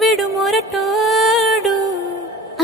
విడు మొరటోడు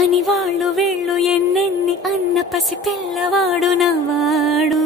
అని వాళ్ళు వీళ్ళు ఎన్నెన్ని అన్న పసి పిల్లవాడు నవ్వాడు.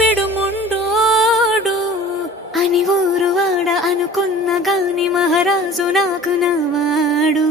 విడు ముండోడు అని ఊరు వాడ అనుకున్న గాని మహారాజు నాకు నవ్వాడు.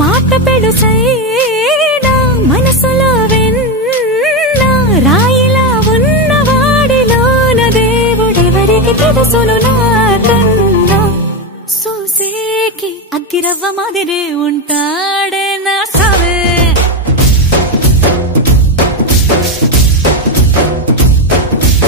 మాట పెడుసైనా మనసులో వెన్న రాయిలా ఉన్నవాడిలోన దేవుడెవరికి తెలుసును నాకన్నా. సూసేకి అగ్గిరవ్వ మాదిరే ఉంటాడే నా సావే.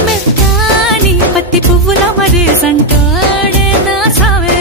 మెత్తాని పత్తి పువ్వుల మరేసంటాడే నా సావే.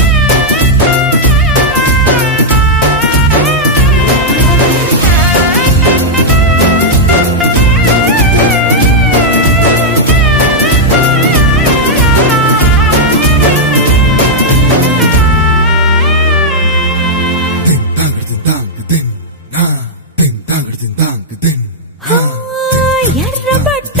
ఎర్రబడ్డ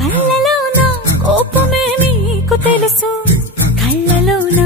కళ్ళలోన కోపమే నీకు తెలుసు, కళ్ళలోన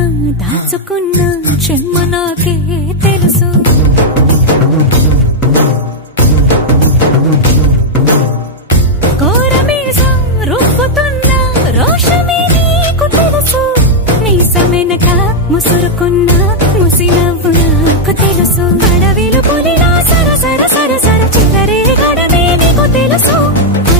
దాచుకున్న చెమ్మ నాకు